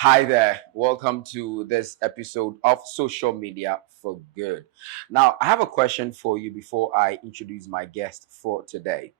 Hi there. Welcome to this episode of Social Media for Good. Now, I have a question for you before I introduce my guest for today.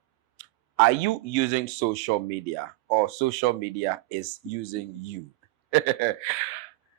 Are you using social media or social media is using you?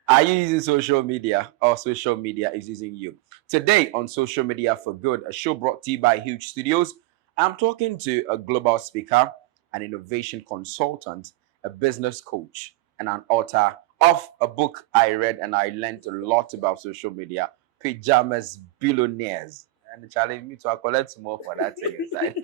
Are you using social media or social media is using you? Today on Social Media for Good, a show brought to you by Huge Studios, I'm talking to a global speaker, an innovation consultant, a business coach, and an author of a book I read and I learned a lot about social media, Pajamas Billionaires. And challenge me to collect more for that thing inside.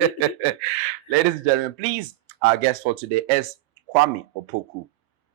Ladies and gentlemen, please, our guest for today is Kwame Opoku.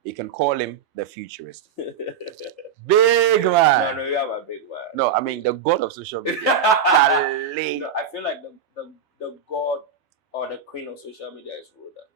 You can call him the Futurist. Big man. No, you have a big man. No, I mean the god of social media. Charlie. No, I feel like the god or the queen of social media is Rhoda.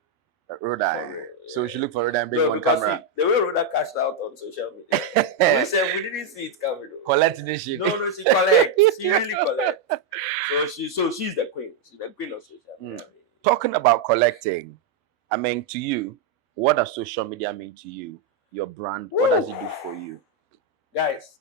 Rhoda. Yeah. So we should look for Rhoda and bring No, on because camera. see, the way Rhoda cashed out on social media, we said we didn't see it coming. Though. Collect this shit. No, she collects. She really collects. So she's the queen. She's the queen of social media. Talking about collecting, I mean, to you, what does social media mean to you? Your brand, what does it do for you? Guys,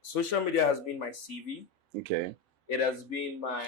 social media has been my CV. Okay. It has been my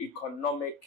economic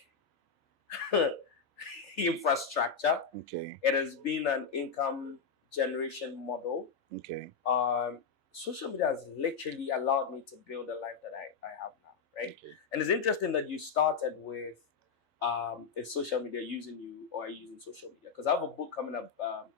infrastructure. Okay. It has been an income generation model. Okay. Social media has literally allowed me to build a life that I have now, right? Okay. And it's interesting that you started with is social media using you or are you using social media? Because I have a book coming up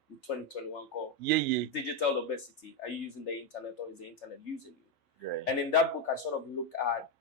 in 2021 called Digital Obesity. Are you using the internet or is the internet using you? Right. And in that book, I sort of look at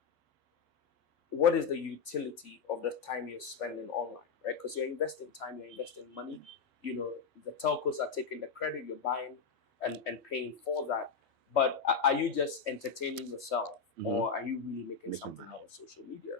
what is the utility of the time you're spending online, right? Because you're investing time, you're investing money. You know, the telcos are taking the credit, you're buying and paying for that. But are you just entertaining yourself or are you really making something out of social media?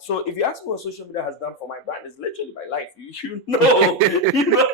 So if you ask me what social media has done for my brand, it's literally my life. You know,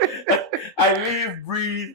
I live, breathe,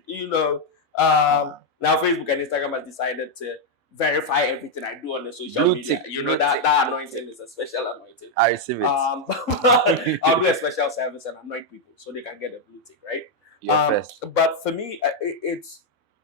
now Facebook and Instagram has decided to verify everything I do on the social media. That anointing is a special anointing. I receive it. I'll do a special service and anoint people so they can get a blue tick, right? First. But for me,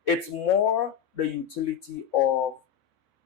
it's more the utility of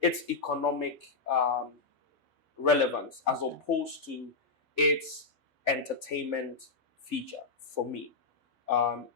its economic relevance as opposed to its entertainment feature for me.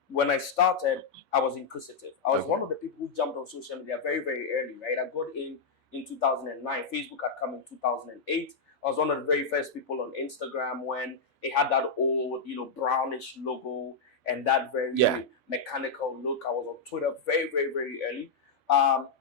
When I started, I was inquisitive. I was one of the people who jumped on social media very, very early, right? I got in 2009. Facebook had come in 2008. I was one of the very first people on Instagram when it had that old, brownish logo and that very mechanical look. I was on Twitter very, very, very early.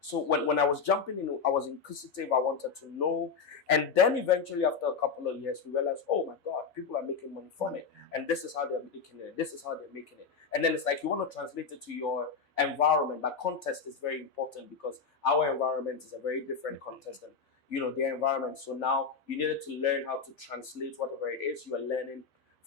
So when I was jumping in, I was inquisitive. I wanted to know. And then eventually, after a couple of years, we realized, oh my God, people are making money from it. And this is how they're making it. This is how they're making it. And then it's like you want to translate it to your environment. But context is very important because our environment is a very different context than, their environment. So now you needed to learn how to translate whatever it is you are learning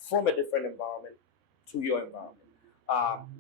from a different environment to your environment.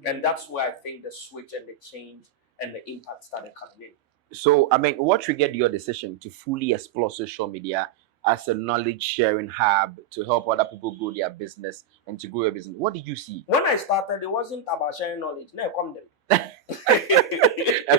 And that's where I think the switch and the change and the impact started coming in. So, I mean, what triggered your decision to fully explore social media as a knowledge sharing hub to help other people grow their business and to grow your business? What did you see? When I started, it wasn't about sharing knowledge. No, come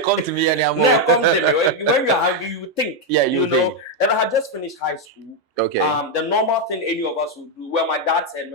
come to me anymore. No, come to me. When you're hungry, you think. Yeah, you think. And I had just finished high school. Okay. The normal thing any of us would do, well, my dad said,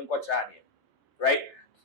right?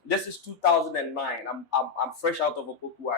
This is 2009. I'm fresh out of Opoku.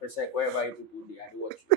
Percent wherever you people I do watch you.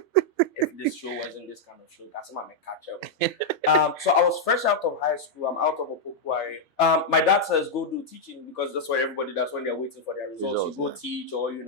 If this show wasn't this kind of show, that's my catch up. So I was fresh out of high school. I'm out of Opoku. My dad says go do teaching because that's what everybody does when they're waiting for their results. You go teach, or you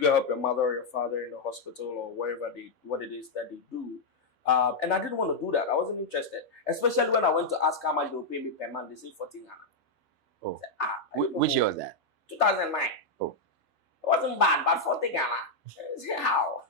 go help your mother or your father in the hospital or wherever what it is that they do. And I didn't want to do that. I wasn't interested, especially when I went to ask how much they will pay me per month. They say 14 Ghana. Oh, which year was that? 2009. Oh, it wasn't bad, but 14 Ghana. How?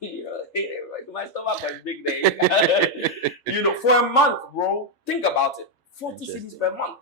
My stomach was big there. For a month, bro. Think about it. 40 cities per month.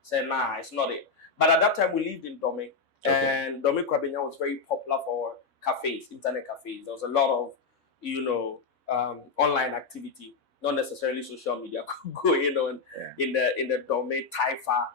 Say, nah, it's not it. But at that time, we lived in Dome. And Dome Kwabenya was very popular for cafes, internet cafes. There was a lot of, online activity, not necessarily social media going on in the Dome Taifa,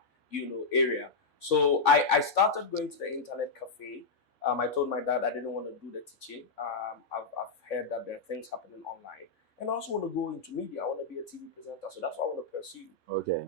area. So I started going to the internet cafe. I told my dad I didn't want to do the teaching. I've heard that there are things happening online. And I also want to go into media. I want to be a TV presenter. So that's what I want to pursue. Okay.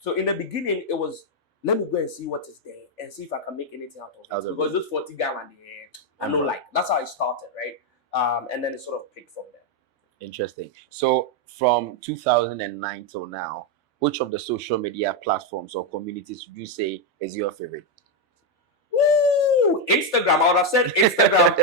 So in the beginning, it was, let me go and see what is there and see if I can make anything out of it. Because those 40 Ghana there, I don't like. That's how I started, right? And then it sort of picked from there. Interesting. So from 2009 till now, which of the social media platforms or communities would you say is your favorite? Woo! Instagram. I would have said Instagram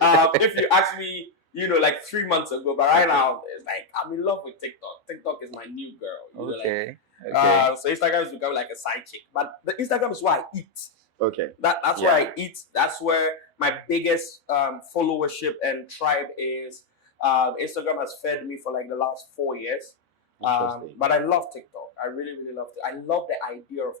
if you asked me, like 3 months ago. But right now, it's like I'm in love with TikTok. TikTok is my new girl. Okay. So Instagram has become like a side chick. But the Instagram is where I eat. Okay. That's where I eat. That's where my biggest followership and tribe is. Instagram has fed me for like the last 4 years. But I love TikTok. I really, really love it. I love the idea of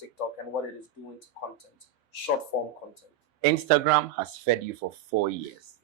TikTok and what it is doing to content, short form content. Instagram has fed you for 4 years.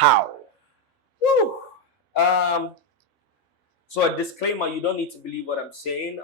How? Woo. So a disclaimer, you don't need to believe what I'm saying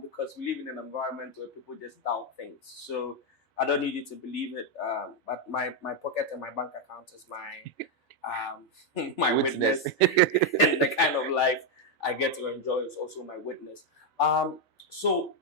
because we live in an environment where people just doubt things. So I don't need you to believe it. But my pocket and my bank account is my my witness. And the kind of life I get to enjoy is also my witness. So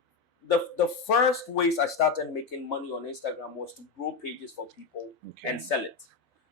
the first ways I started making money on Instagram was to grow pages for people and sell it.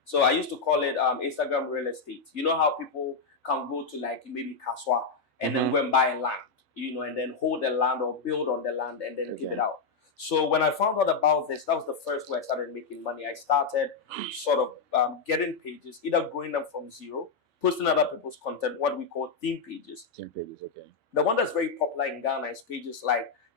So I used to call it Instagram real estate. You know how people can go to like maybe Kaswa and then go and buy land, and then hold the land or build on the land and then give it out. So when I found out about this, that was the first way I started making money. I started sort of getting pages, either growing them from zero, posting other people's content, what we call theme pages. Theme pages, okay. The one that's very popular in Ghana is pages like,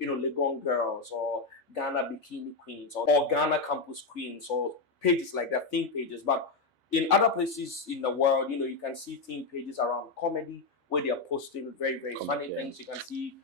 Legon Girls or Ghana Bikini Queens or Ghana Campus Queens or pages like that, theme pages. But in other places in the world, you can see theme pages around comedy where they are posting very, very funny things. You can see,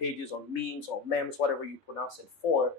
pages on memes or memes, whatever you pronounce it for.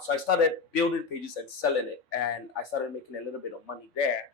So I started building pages and selling it, and I started making a little bit of money there.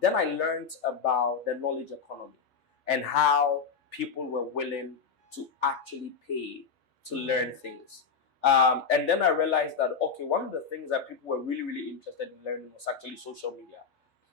Then I learned about the knowledge economy and how people were willing to actually pay to learn things. And then I realized that, okay, one of the things that people were really, really interested in learning was actually social media.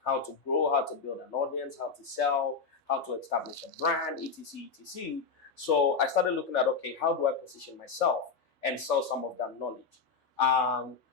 How to grow, how to build an audience, how to sell, how to establish a brand, etc., etc. So I started looking at, okay, how do I position myself and sell some of that knowledge?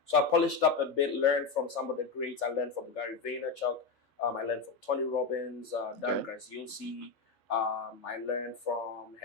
So I polished up a bit, learned from some of the greats. I learned from Gary Vaynerchuk. I learned from Tony Robbins, Dan Graziosi. I learned from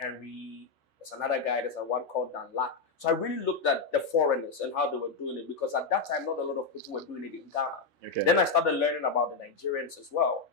Henry. There's another guy, there's a one called Dan Lack. So I really looked at the foreigners and how they were doing it because at that time, not a lot of people were doing it in Ghana. Then I started learning about the Nigerians as well.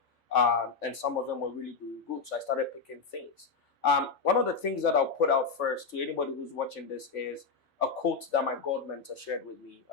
And some of them were really doing good. So I started picking things. One of the things that I'll put out first to anybody who's watching this is a quote that my god mentor shared with me.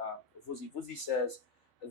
Vuzi says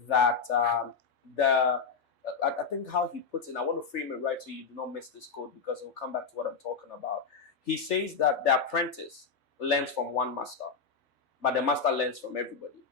that I think how he puts it, I want to frame it right so you do not miss this quote because it will come back to what I'm talking about. He says that the apprentice learns from one master, but the master learns from everybody.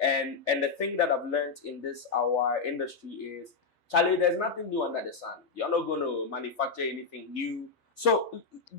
And the thing that I've learned in our industry is, Charlie, there's nothing new under the sun. You're not going to manufacture anything new. So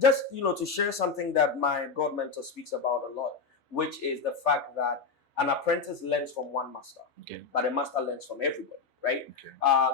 just, to share something that my god mentor speaks about a lot, which is the fact that an apprentice learns from one master, but a master learns from everybody, right?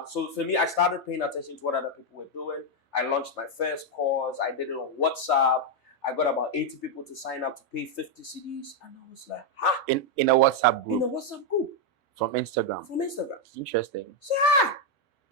So for me, I started paying attention to what other people were doing. I launched my first course. I did it on WhatsApp. I got about 80 people to sign up to pay 50 CDs. And I was like, In a WhatsApp group? In a WhatsApp group. From Instagram? From Instagram. Interesting. So,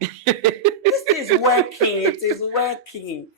this is working. It is working.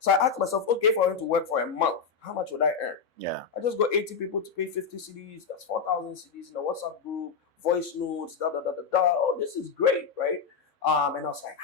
So I asked myself, okay, for him to work for a month, how much would I earn? Yeah. I just got 80 people to pay 50 CDs. That's 4,000 CDs in a WhatsApp group, voice notes, da da da da da. Oh, this is great, right? And I was like,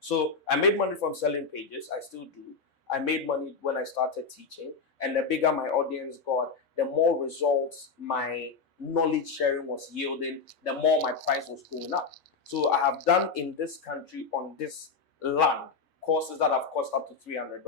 So I made money from selling pages. I still do. I made money when I started teaching. And the bigger my audience got, the more results my knowledge sharing was yielding, the more my price was going up. So I have done in this country on this land courses that have cost up to $300.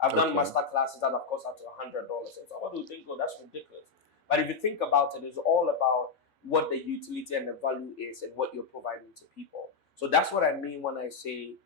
I've done master classes that have cost up to $100. And somebody will think, oh, that's ridiculous. But if you think about it, it's all about what the utility and the value is and what you're providing to people. So that's what I mean when I say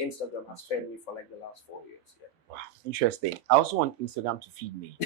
Instagram has fed me for like the last 4 years. Yeah. Wow, interesting. I also want Instagram to feed me.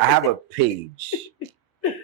I have a page.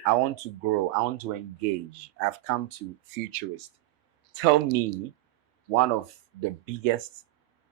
I want to grow. I want to engage. I've come to Futurist. Tell me one of the biggest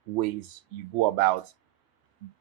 ways you go about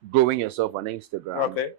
growing yourself on Instagram Okay.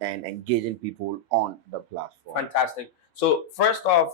and engaging people on the platform. Fantastic. So first off,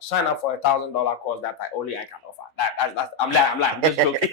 sign up for $1,000 course that I can offer. I'm lying. I'm just joking.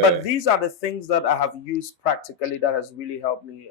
But these are the things that I have used practically that has really helped me.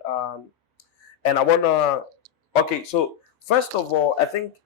And I wanna. Okay, so first of all, I think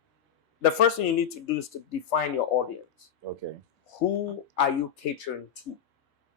the first thing you need to do is to define your audience. Okay. Who are you catering to?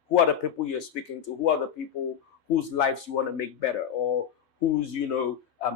Who are the people you're speaking to? Who are the people whose lives you want to make better, or whose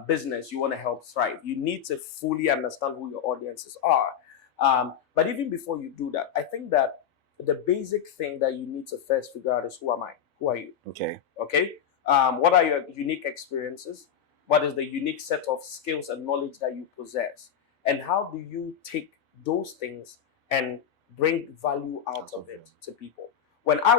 business you want to help thrive? You need to fully understand who your audiences are. But even before you do that, I think that the basic thing that you need to first figure out is, who am I? Who are you? Okay. Okay. What are your unique experiences? What is the unique set of skills and knowledge that you possess? And how do you take those things and bring value out of it to people? When I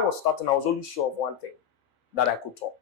was starting, I was only sure of one thing, that I could talk.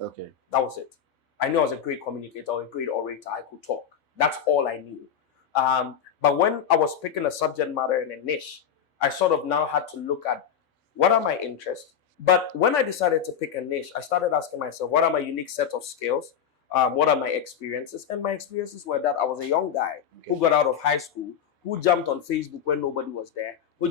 Okay. That was it. I knew I was a great communicator, a great orator. I could talk. That's all I knew. But when I was picking a subject matter and a niche, I sort of now had to look at, what are my interests? But when I decided to pick a niche, I started asking myself, what are my unique set of skills? What are my experiences? And my experiences were that I was a young guy who got out of high school, who jumped on Facebook when nobody was there, who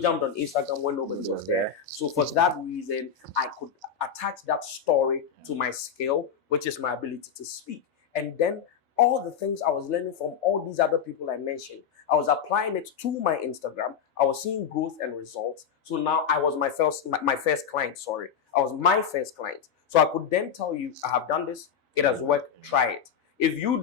jumped on Instagram when nobody was there. So for that reason, I could attach that story to my skill, which is my ability to speak. And then all the things I was learning from all these other people I mentioned, I was applying it to my Instagram. I was seeing growth and results. So now I was my first client, sorry. I was my first client. So I could then tell you, I have done this. It has worked. Try it. If you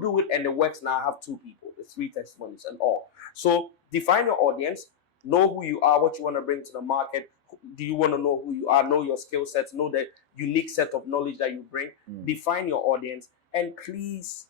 do it and it works, now I have 2 people, the 3 testimonies and all. So define your audience, know who you are, what you want to bring to the market. Do you want to know who you are, know your skill sets, know the unique set of knowledge that you bring. Define your audience, and please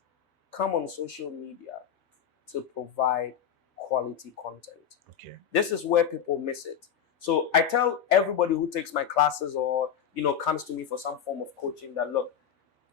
come on social media to provide quality content. Okay. This is where people miss it. So I tell everybody who takes my classes or comes to me for some form of coaching that, look,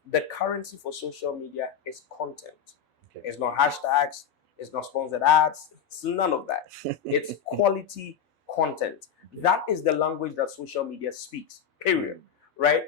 the currency for social media is content. Okay. It's not hashtags, it's not sponsored ads, it's none of that. It's quality content. Okay. That is the language that social media speaks, period. Right?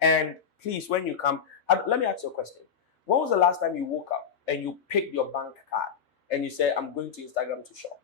And please, when you come, let me ask you a question. When was the last time you woke up and you picked your bank card and you said, I'm going to Instagram to shop?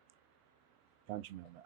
Can't remember.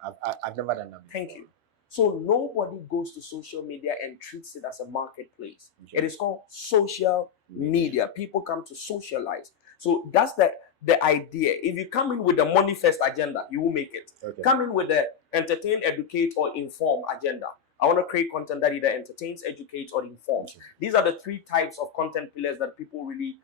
I've never done that before. Thank you. So nobody goes to social media and treats it as a marketplace. Okay. It is called social media. People come to socialize. So that's the idea. If you come in with the money first agenda, you will make it. Okay. Come in with the entertain, educate, or inform agenda. I want to create content that either entertains, educates, or informs. Okay. These are the 3 types of content pillars that people really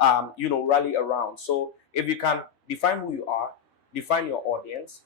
rally around. So if you can define who you are, define your audience,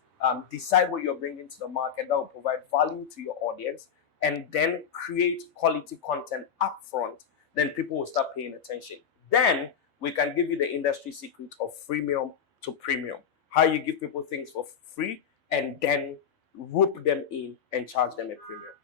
decide what you're bringing to the market that will provide value to your audience, and then create quality content up front, then people will start paying attention. Then we can give you the industry secret of freemium to premium. How you give people things for free and then rope them in and charge them a premium.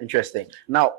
Interesting. Now,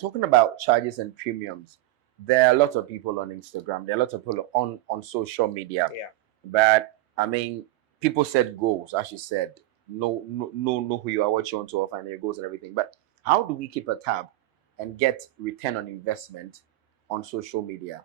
talking about charges and premiums, there are a lot of people on Instagram. There are a lot of people on social media. Yeah. But people set goals, as you said. Know who you are, what you want to offer, and your goals and everything. But how do we keep a tab and get return on investment on social media?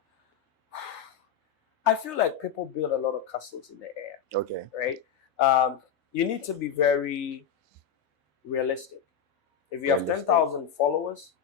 I feel like people build a lot of castles in the air. Okay. Right? You need to be very realistic. If you have 10,000 followers,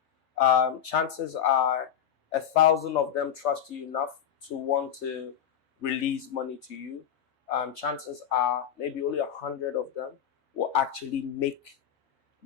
chances are 1,000 of them trust you enough to want to release money to you. Chances are maybe only 100 of them will actually make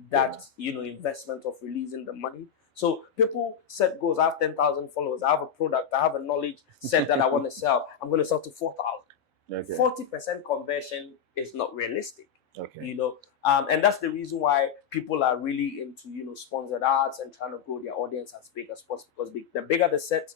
that investment of releasing the money. So people set goals. I have 10,000 followers. I have a product. I have a knowledge set that I want to sell. I'm going to sell to 4,000. Okay. 40% conversion is not realistic. Okay. And that's the reason why people are really into sponsored ads and trying to grow their audience as big as possible. Because the bigger the set,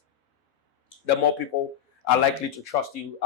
the more people are likely to trust you.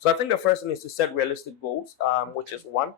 So I think the first thing is to set realistic goals, which is one.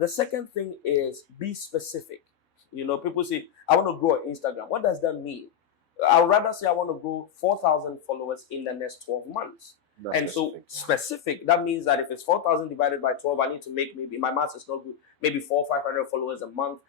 The second thing is be specific. You know, people say, I want to grow on Instagram. What does that mean? I would rather say I want to grow 4,000 followers in the next 12 months. That's And so specific. specific, that means that if it's 4,000 divided by 12, I need to make, maybe my math is not good, maybe 500 followers a month,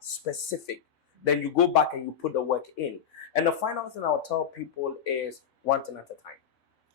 specific. Then you go back and you put the work in. And the final thing I would tell people is one thing at a time.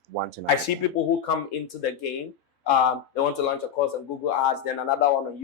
One thing. I see people who come into the game. They want to launch a course on Google Ads, then another one on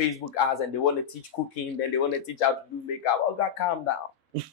Facebook Ads, and they want to teach cooking, then they want to teach how to do makeup. Oh, God, calm down.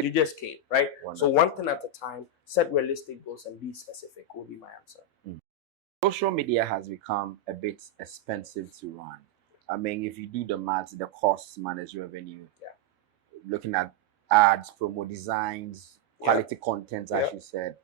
You just came, right? So one thing at a time, set realistic goals and be specific will be my answer. Social media has become a bit expensive to run. I mean, if you do the math, the costs minus revenue, looking at ads, promo designs, quality content, as you said.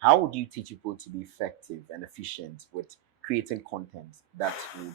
How would you teach people to be effective and efficient with creating content that would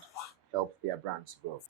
help their brands grow?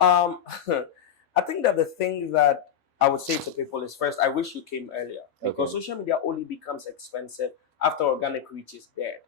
I think that the thing that I would say to people is, first, I wish you came earlier, because social media only becomes expensive after organic reach is dead.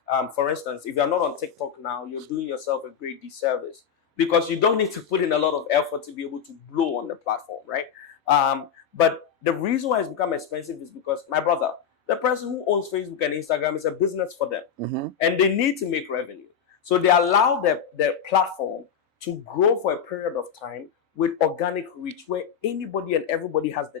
For instance, if you're not on TikTok now, you're doing yourself a great disservice, because you don't need to put in a lot of effort to be able to blow on the platform, right? But the reason why it's become expensive is because, my brother, the person who owns Facebook and Instagram is a business for them, and they need to make revenue. So they allow their platform to grow for a period of time with organic reach, where anybody and everybody has the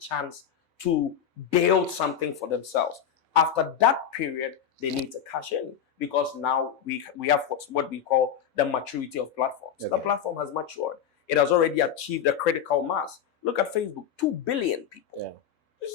chance to build something for themselves. After that period, they need to cash in, because now we have what we call the maturity of platforms. The platform has matured. It has already achieved a critical mass. Look at Facebook, 2 billion people.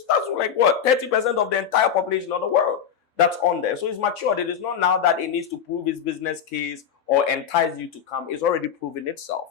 That's like what, 30% of the entire population of the world that's on there. So it's matured. It is not now that it needs to prove its business case or entice you to come. It's already proven itself.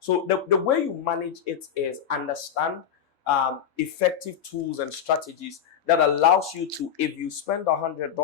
So the way you manage it is understand effective tools and strategies that allows you to, if you spend $100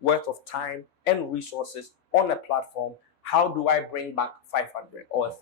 worth of time and resources on a platform, how do I bring back $500 or $1,000?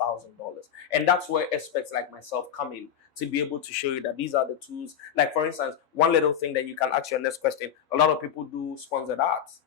And that's where experts like myself come in, to be able to show you that these are the tools. Like, for instance, one little thing that you can ask your next question, a lot of people do sponsored ads.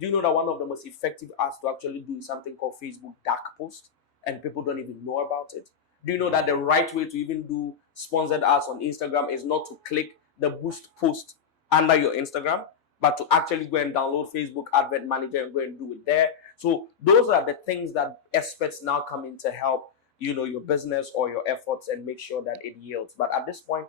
Do you know that one of the most effective ads to actually do is something called Facebook dark post, and people don't even know about it? Do you know that the right way to even do sponsored ads on Instagram is not to click the boost post under your Instagram, but to actually go and download Facebook Advert Manager and go and do it there? So those are the things that experts now come in to help, you know, your business or your efforts and make sure that it yields. But at this point,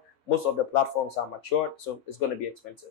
most of the platforms are matured, so it's going to be expensive.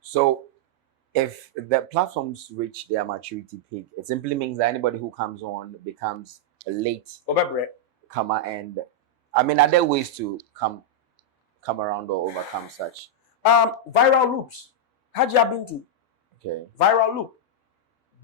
So if the platforms reach their maturity peak, it simply means that anybody who comes on becomes a late comer. And I mean, are there ways to come around or overcome such? Viral loops. Had you been to? Okay. Viral loop.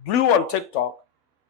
Blew on TikTok.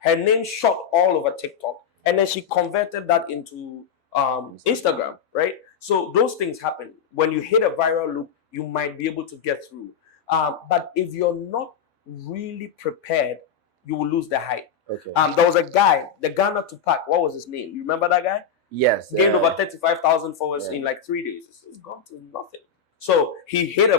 Her name shot all over TikTok. And then she converted that into Instagram, right? So those things happen. When you hit a viral loop, you might be able to get through. But if you're not really prepared, you will lose the hype. Okay. There was a guy, the Ghana Tupac. What was his name? You remember that guy? Yes. Gained over 35,000 followers in like 3 days. It's gone to nothing. So he hit a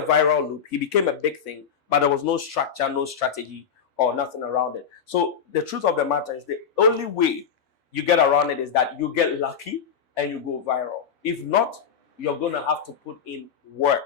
viral loop. He became a big thing, but there was no structure, no strategy, or nothing around it. So the truth of the matter is, the only way you get around it is that you get lucky and you go viral. If not, you're going to have to put in work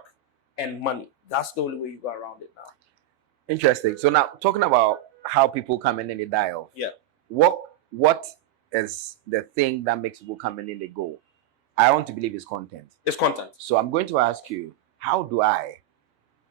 and money. That's the only way you go around it now. Interesting. So now, talking about how people come in and they die off. Yeah. What is the thing that makes people come in and they go? I want to believe it's content. It's content. So I'm going to ask you, how do I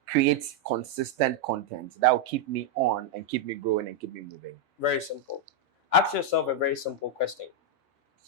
create consistent content that will keep me on and keep me growing and keep me moving? Very simple. Ask yourself a very simple question.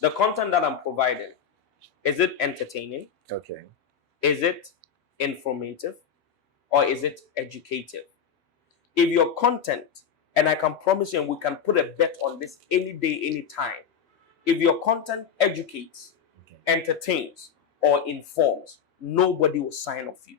The content that I'm providing, is it entertaining? Okay. Is it informative? Or is it educative? If your content, and I can promise you, and we can put a bet on this any day, any time, if your content educates, entertains, or informs, nobody will sign off you.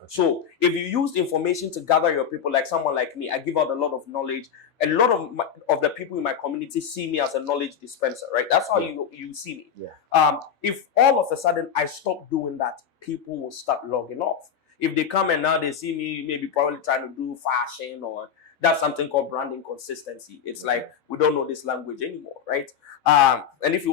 Okay. So if you use information to gather your people, like someone like me, I give out a lot of knowledge. A lot of the people in my community see me as a knowledge dispenser, right? That's how you see me. Yeah. If all of a sudden I stop doing that, people will start logging off. If they come and now they see me maybe probably trying to do fashion, or That's something called branding consistency. It's like we don't know this language anymore, right? And if you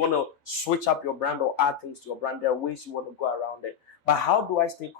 want to switch up your brand or add things to your brand, there are ways you want to go around it. But how do I stay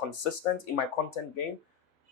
consistent in my content game?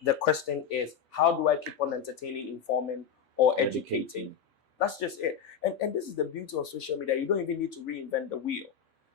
The question is, how do I keep on entertaining, informing, or educating? That's just it. And this is the beauty of social media. You don't even need to reinvent the wheel.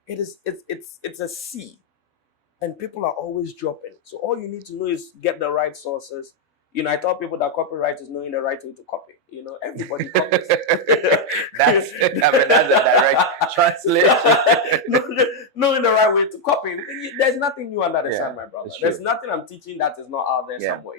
It's a sea, and people are always dropping. So all you need to know is get the right sources. I tell people that copyright is knowing the right way to copy. Everybody copies. that's a direct translation. Knowing the right way to copy. There's nothing new under the sun, my brother. It's true. There's nothing I'm teaching that is not out there somewhere.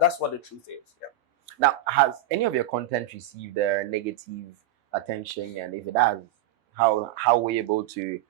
That's what the truth is. Yeah. Now, has any of your content received negative attention? And if it has, how were you able to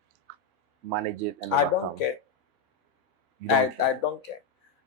manage it? And I don't care. You don't care? I don't care.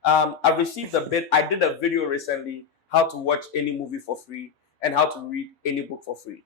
I received a bit. I did a video recently, how to watch any movie for free and how to read any book for free.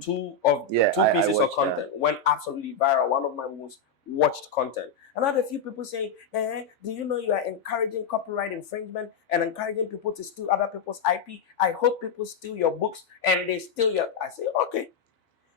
Two pieces of content went absolutely viral. One of my most watched content. And I had a few people saying, do you know you are encouraging copyright infringement and encouraging people to steal other people's IP? I hope people steal your books and they steal your... I say, okay.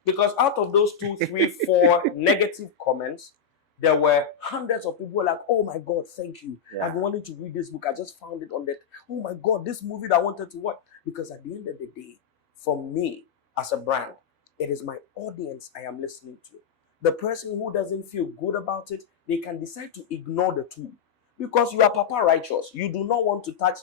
Because out of those 2, 3, 4 negative comments, there were hundreds of people like, oh my God, thank you. Yeah. I've been wanting to read this book. I just found it on that. Oh my God, this movie that I wanted to watch. Because at the end of the day, for me as a brand, it is my audience I am listening to. The person who doesn't feel good about it, they can decide to ignore the tool. Because you are papa righteous. You do not want to touch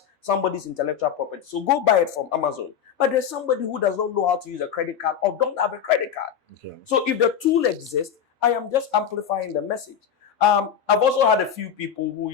somebody's intellectual property. So go buy it from Amazon. But there's somebody who does not know how to use a credit card or don't have a credit card. Okay. So if the tool exists, I am just amplifying the message. I've also had a few people who,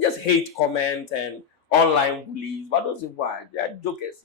just hate comment and online bullies. But those people are jokers,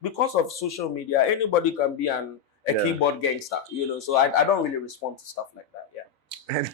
Because of social media, anybody can be a keyboard gangster, So I don't really respond to stuff like that, yeah.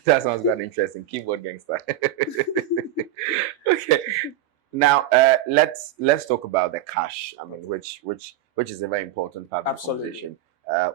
That sounds quite interesting. Keyboard gangster. Okay. Now, let's talk about the cash. I mean, which is a very important part of the conversation.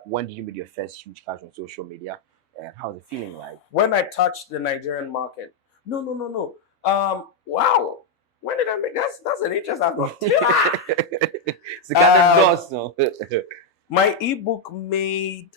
When did you make your first huge cash on social media, and how's it feeling like? When I touched the Nigerian market. No. Wow. When did I make that's an interesting My ebook made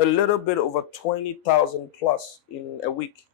a little bit over 20,000 plus in a week.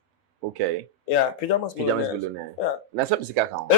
Okay. Yeah, pajamas billionaire. Yeah. That's what music account.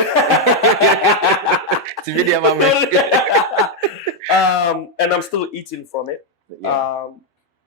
And I'm still eating from it. Yeah.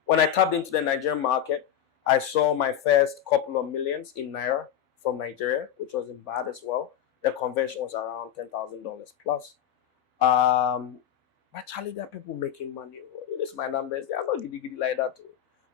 When I tapped into the Nigerian market, I saw my first couple of millions in Naira from Nigeria, which wasn't bad as well. The conversion was around $10,000 plus. But Charlie, there are people making money. This is my numbers. They are not giddy like that too.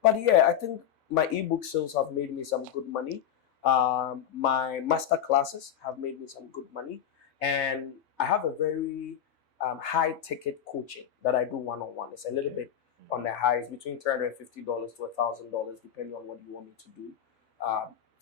But yeah, I think my ebook sales have made me some good money. My master classes have made me some good money. And I have a very high ticket coaching that I do one-on-one. It's a little bit on the highs, between $350 to $1,000, depending on what you want me to do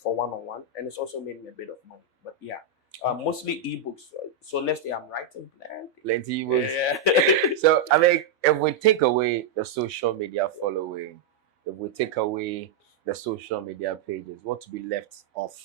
for one-on-one. And it's also made me a bit of money. But yeah, mostly ebooks. So next year I'm writing plenty ebooks. Yeah. So I mean, if we take away the social media following, if we take away the social media pages, what to be left off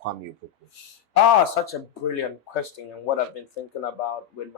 Kwame Opoku? Such a brilliant question. And what I've been thinking about with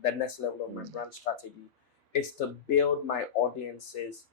the next level of my brand strategy is to build my audiences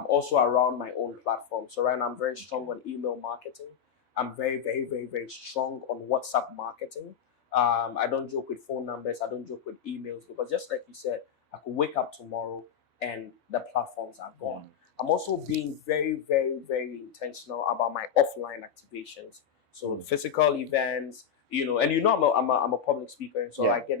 also around my own platform. So right now I'm very strong on email marketing. I'm very, very, very, very strong on WhatsApp marketing. I don't joke with phone numbers. I don't joke with emails, because just like you said, I could wake up tomorrow and the platforms are gone. I'm also being very, very, very intentional about my offline activations. So physical events, and I'm a public speaker, and so I get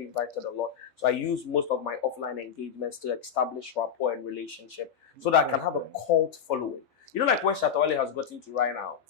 invited a lot. So I use most of my offline engagements to establish rapport and relationship, so that I can have a cult following. Like where Shatawale has gotten to right now.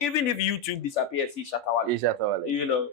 Even if YouTube disappears, he's Shatawale.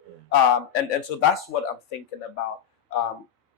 And so that's what I'm thinking about.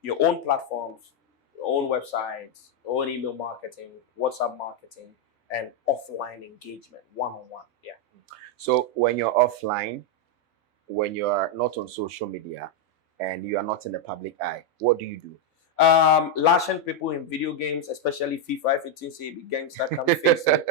Your own platforms, your own websites, your own email marketing, WhatsApp marketing, and offline engagement, one-on-one. Yeah. So when you're offline, when you're not on social media, and you are not in the public eye, what do you do? Lashing people in video games, especially FIFA. If you think say big gangster come face it.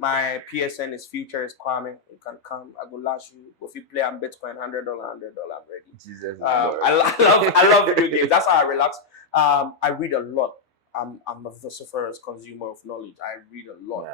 My PSN is Futurist Kwame. You can come. I go last you. If you play on Bitcoin, $100, I'm ready. Jesus is Lord. I love video games. That's how I relax. I read a lot. I'm a vociferous consumer of knowledge. I read a lot.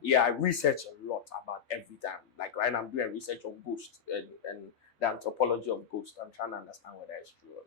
Yeah, I research a lot about everything. Like right now, I'm doing research on ghosts and the anthropology of ghosts. I'm trying to understand whether it's true or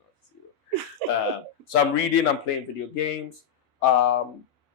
not. So I'm reading. I'm playing video games.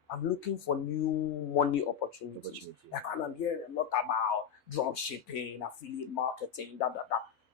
I'm looking for new money opportunities. Like when I'm hearing a lot about drop shipping, affiliate marketing,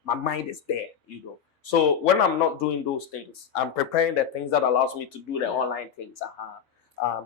my mind is there, you know. So when I'm not doing those things, I'm preparing the things that allows me to do the online things.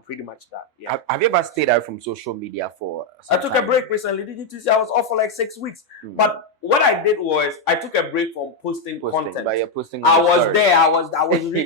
Pretty much that. Yeah. Have you ever stayed out from social media for I took a break recently. Didn't you see? I was off for like 6 weeks. But what I did was I took a break from posting content. But you're posting. I was there. I was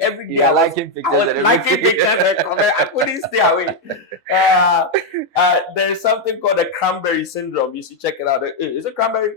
every day. I was liking pictures and liking everything. pictures and comment. I couldn't stay away. There's something called the cranberry syndrome. You should check it out. Is it cranberry?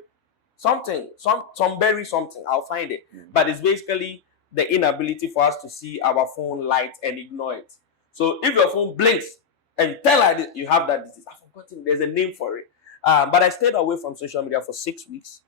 Something. Some berry something. I'll find it. But it's basically the inability for us to see our phone light and ignore it. So if your phone blinks and you tell her you have that disease, I've forgotten, there's a name for it. But I stayed away from social media for 6 weeks.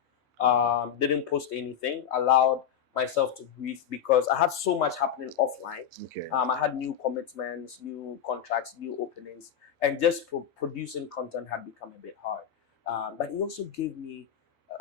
Didn't post anything, allowed myself to breathe because I had so much happening offline. Okay. I had new commitments, new contracts, new openings, and just producing content had become a bit hard. But it also gave me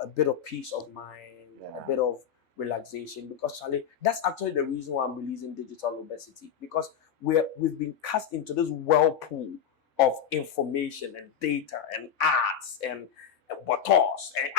a bit of peace of mind, a bit of relaxation, because Charlie, that's actually the reason why I'm releasing Digital Obesity, because we've been cast into this whirlpool of information and data and ads and bottles and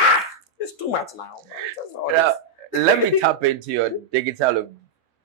it's too much now. Let me tap into your digital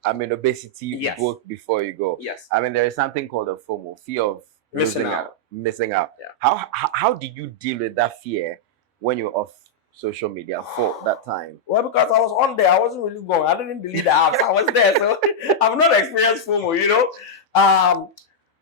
obesity both before you go. Yes. There is something called a FOMO, fear of missing out. Yeah. How did you deal with that fear when you were off social media for that time? Well, because I was on there, I wasn't really going. I didn't delete the apps. I was there, so I've not experienced FOMO, you know.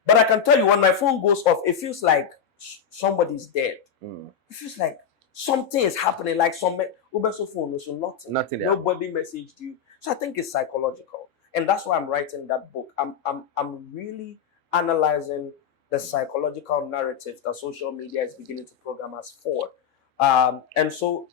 But I can tell you, when my phone goes off, it feels like somebody's dead. It feels like something is happening, like some phone, so nothing. Nobody messaged you. So I think it's psychological, and that's why I'm writing that book. I'm really analyzing the psychological narrative that social media is beginning to program us for. And so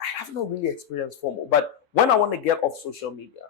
I have not really experienced FOMO, but when I want to get off social media,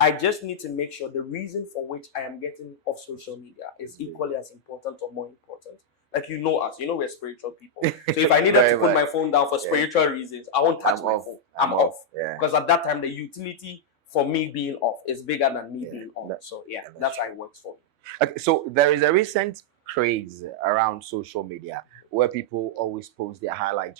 I just need to make sure the reason for which I am getting off social media is equally as important or more important. Like, you know us, we're spiritual people. So if I needed to put my phone down for spiritual reasons, I won't touch my phone. I'm off. Because at that time, the utility for me being off is bigger than me being on. So that's how it works for me. Okay, so there is a recent craze around social media where people always post their highlight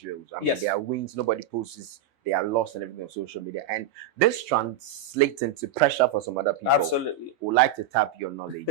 reels. Their wins, nobody posts they are lost and everything on social media. And this translates into pressure for some other people. Absolutely. Who like to tap your knowledge.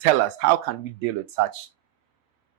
Tell us, how can we deal with such,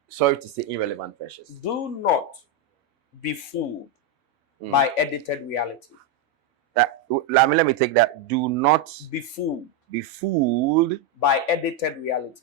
sorry to say, irrelevant pressures? Do not be fooled by edited reality. Let me take that. Do not be fooled. Be fooled by edited reality.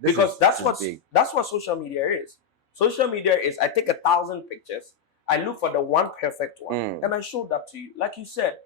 Because that's what social media is. Social media is, I take 1,000 pictures, I look for the one perfect one, and I show that to you. Like you said,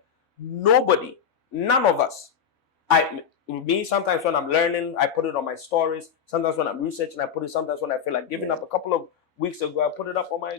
none of us. Sometimes when I'm learning, I put it on my stories. Sometimes when I'm researching, I put it. Sometimes when I feel like giving up. A couple of weeks ago, I put it up on my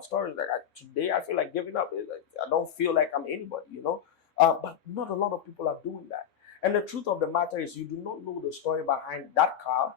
stories. Like today, I feel like giving up. I don't feel like I'm anybody, But not a lot of people are doing that. And the truth of the matter is, you do not know the story behind that car,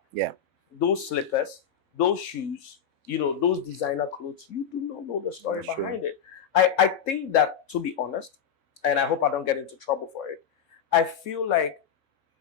those slippers, those shoes, those designer clothes. You do not know the story behind it. I think that, to be honest, and I hope I don't get into trouble for it, I feel like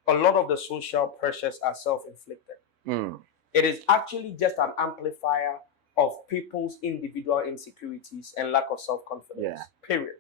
a lot of the social pressures are self-inflicted. It is actually just an amplifier of people's individual insecurities and lack of self-confidence. Period.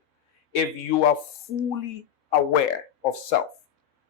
If you are fully aware of self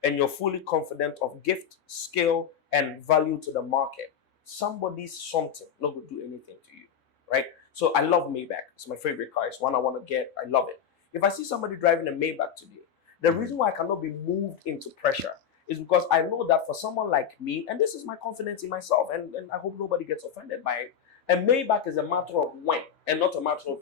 and you're fully confident of gift, skill, and value to the market, somebody's something not going to do anything to you, right? So I love Maybach. It's my favorite car. It's one I want to get. I love it. If I see somebody driving a Maybach today, the reason why I cannot be moved into pressure is because I know that for someone like me, and this is my confidence in myself, and I hope nobody gets offended by it, a Maybach is a matter of when and not a matter of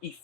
if.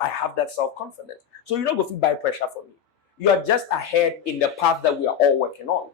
I have that self-confidence. So you're not going to buy pressure for me. You are just ahead in the path that we are all working on.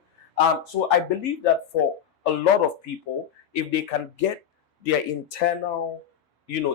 So I believe that for a lot of people, if they can get their internal,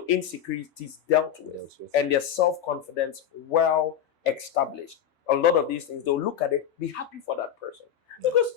insecurities dealt with and their self-confidence well established, a lot of these things, they'll look at it, be happy for that person. Because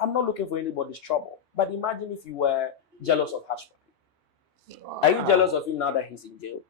I'm not looking for anybody's trouble. But imagine if you were jealous of Hashman. Are you jealous of him now that he's in jail?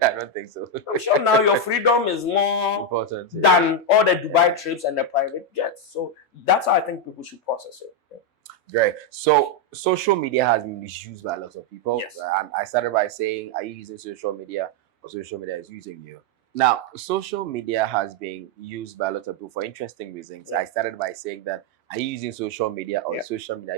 I don't think so. I'm sure now your freedom is more important than all the Dubai trips and the private jets. So that's how I think people should process it. Great. So social media has been misused by a lot of people. Yes. And I started by saying, are you using social media or social media is using you? Now, social media has been used by a lot of people for interesting reasons. Yeah. I started by saying that, are you using social media or Yeah. social media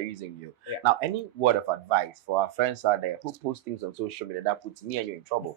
using you? Yeah. Now, any word of advice for our friends out there who post things on social media that puts me and you in trouble?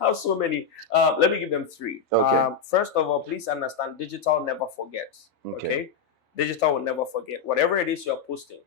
How so many? Let me give them three. Okay. First of all, please understand, digital never forgets. Okay. Digital will never forget. Whatever it is you're posting,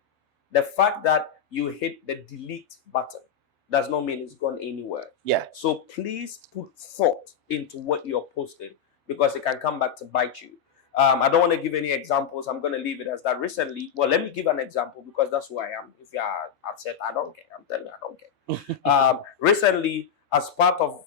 the fact that you hit the delete button does not mean it's gone anywhere. Yeah. So please put thought into what you're posting, because it can come back to bite you. I don't want to give any examples. I'm going to leave it as that. Recently, well, let me give an example because that's who I am. If you are upset, I don't care. I'm telling you, I don't care. Recently, as part of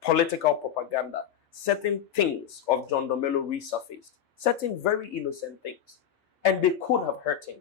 political propaganda, certain things of John Domelo resurfaced. Certain very innocent things. And they could have hurt him.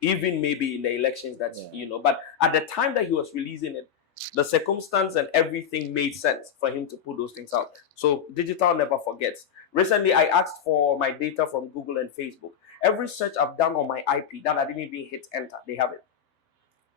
Even maybe in the elections that, but at the time that he was releasing it, the circumstance and everything made sense for him to put those things out. So digital never forgets. Recently, I asked for my data from Google and Facebook. Every search I've done on my IP that I didn't even hit enter, they have it.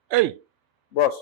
Hey, bros,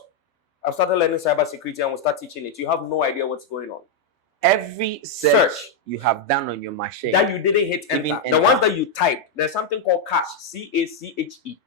I've started learning cybersecurity and we'll start teaching it. You have no idea what's going on. Every search you have done on your machine that you didn't hit enter, the ones that you typed, there's something called cache, C-A-C-H-E.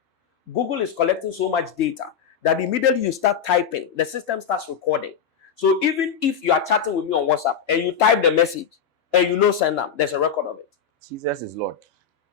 Google is collecting so much data that immediately you start typing, the system starts recording. So even if you are chatting with me on WhatsApp and you type the message and you know send them, there's a record of it. Jesus is Lord.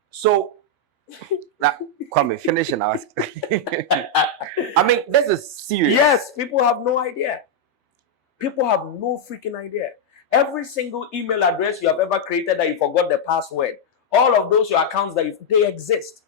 So, now, Kwame, finish and ask. I mean, this is serious. Yes, people have no idea. People have no freaking idea. Every single email address you have ever created that you forgot the password, all of those your accounts they exist.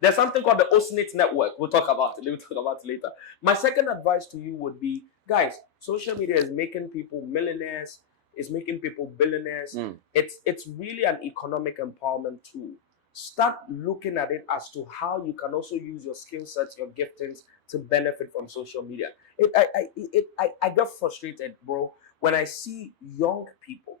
There's something called the OSNIT network. We'll talk about it later. My second advice to you would be, guys, social media is making people millionaires. It's making people billionaires. It's really an economic empowerment tool. Start looking at it as to how you can also use your skill sets, your giftings to benefit from social media. I get frustrated, bro, when I see young people,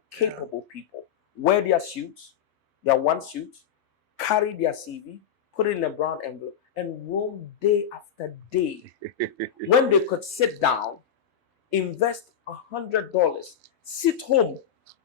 capable people, wear their suits, their one suit, carry their CV, put it in a brown envelope, and roam day after day. When they could sit down, invest $100, sit home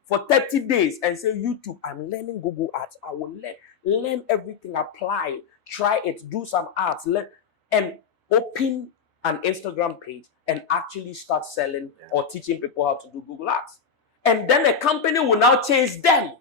for 30 days and say, YouTube, I'm learning Google Ads. I will learn everything, apply, try it, do some ads, and open an Instagram page and actually start selling or teaching people how to do Google Ads. And then a company will now chase them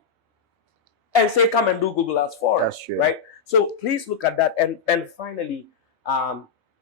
and say, come and do Google Ads for us. That's true. Right? So please look at that. And finally,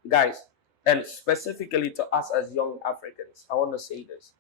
guys, and specifically to us as young Africans, I want to say this.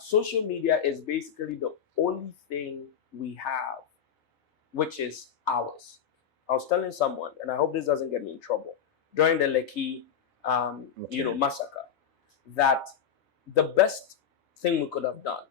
Social media is basically the only thing we have, which is ours. I was telling someone, and I hope this doesn't get me in trouble, during the Lekki, massacre, that the best thing we could have done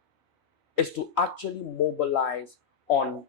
is to actually mobilize on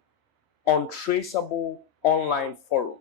untraceable online forum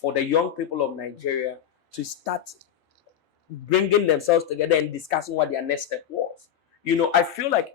for the young people of Nigeria to start bringing themselves together and discussing what their next step was. I feel like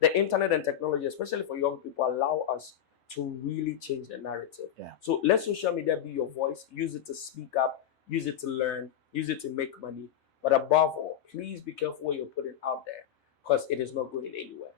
the internet and technology, especially for young people, allow us to really change the narrative. Yeah. So let social media be your voice. Use it to speak up. Use it to learn. Use it to make money. But above all, please be careful what you're putting out there, because it is not going anywhere.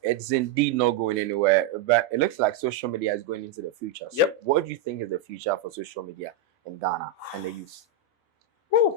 It's indeed not going anywhere, but it looks like social media is going into the future. So Yep. What do you think is the future for social media in Ghana and the youth? Woo.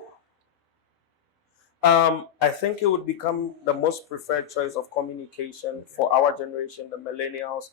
I think it would become the most preferred choice of communication for our generation, the millennials.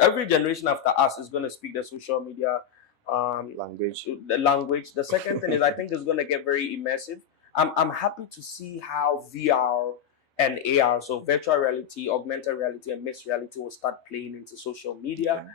Every generation after us is going to speak the social media Language. The language. The second thing is, I think it's going to get very immersive. I'm happy to see how VR and AR, so virtual reality, augmented reality, and mixed reality will start playing into social media.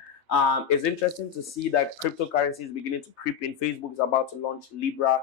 It's interesting to see that cryptocurrency is beginning to creep in. Facebook is about to launch Libra.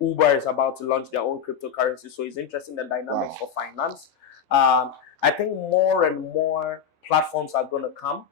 Uber is about to launch their own cryptocurrency. So it's interesting the dynamics Wow. for finance. I think more and more platforms are going to come.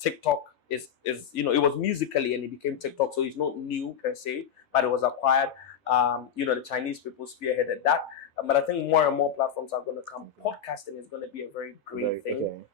TikTok is it was musically and it became TikTok, so it's not new per se, but it was acquired. The Chinese people spearheaded that. But I think more and more platforms are going to come. Podcasting is going to be a very great thing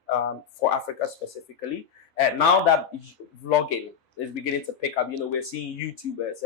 for Africa specifically. And now that vlogging is beginning to pick up, we're seeing YouTubers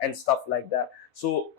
and stuff like that. So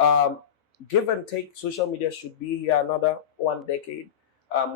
give and take, social media should be here another 1 decade,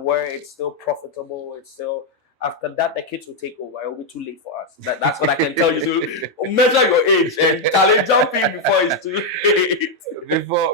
where it's still profitable. It's still after that the kids will take over. It will be too late for us. That's what I can tell you. So measure your age and challenge jump in before it's too late.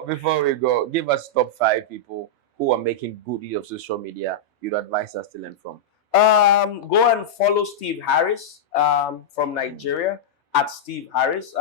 Before we go, give us top 5 people who are making good use of social media you'd advise us to learn from. Go and follow Steve Harris from Nigeria at Steve Harris.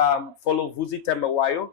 Follow Vuzi Temewayo.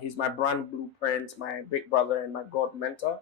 He's my brand blueprint, my big brother, and my God mentor.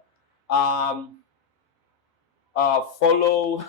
Um, Follow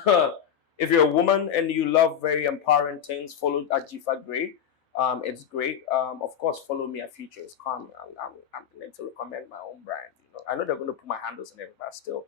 if you're a woman and you love very empowering things, follow Ajifa Gray. It's great. Of course, follow me at Futurist. Kwame. I'm going to recommend my own brand. I know they're going to put my handles in it, but still.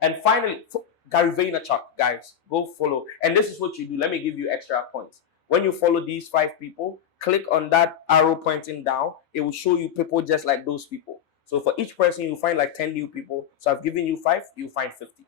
And finally, Gary Vaynerchuk, guys, go follow. And this is what you do. Let me give you extra points. When you follow these 5 people, click on that arrow pointing down. It will show you people just like those people. So for each person, you find like 10 new people. So I've given you 5, you find 50.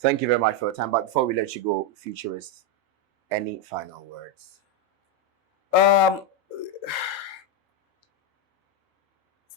Thank you very much for your time. But before we let you go, Futurist, any final words? Um,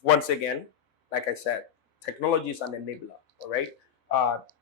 Once again, like I said, technology is an enabler. All right.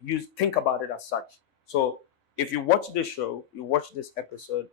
You think about it as such. So if you watch this show, you watch this episode,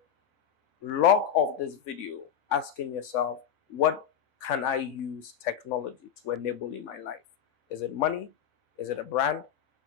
log off this video, asking yourself, what can I use technology to enable in my life? Is it money? Is it a brand?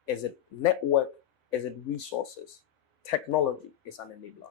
Is it network? Is it resources? Technology is an enabler.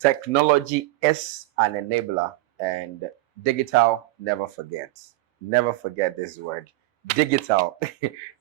Technology is an enabler, and digital never forgets. Never forget this word. Digital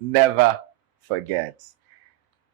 never forgets.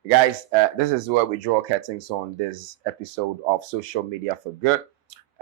Guys, this is where we draw curtains on this episode of Social Media for Good,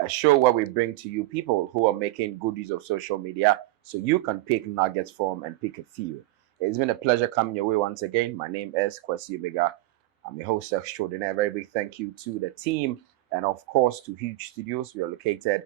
a show where we bring to you people who are making good use of social media so you can pick nuggets from and pick a few. It's been a pleasure coming your way once again. My name is Kwesi Omega. I'm your host extraordinaire. Very big thank you to the team and, of course, to Huge Studios. We are located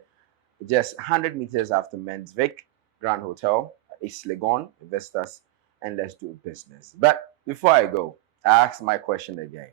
just 100 meters after Men's Vic Grand Hotel, East Legon. Invest us and let's do business. But before I go, I ask my question again.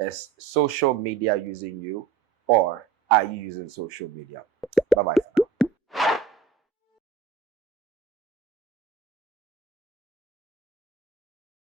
Is social media using you, or are you using social media? Bye bye for now.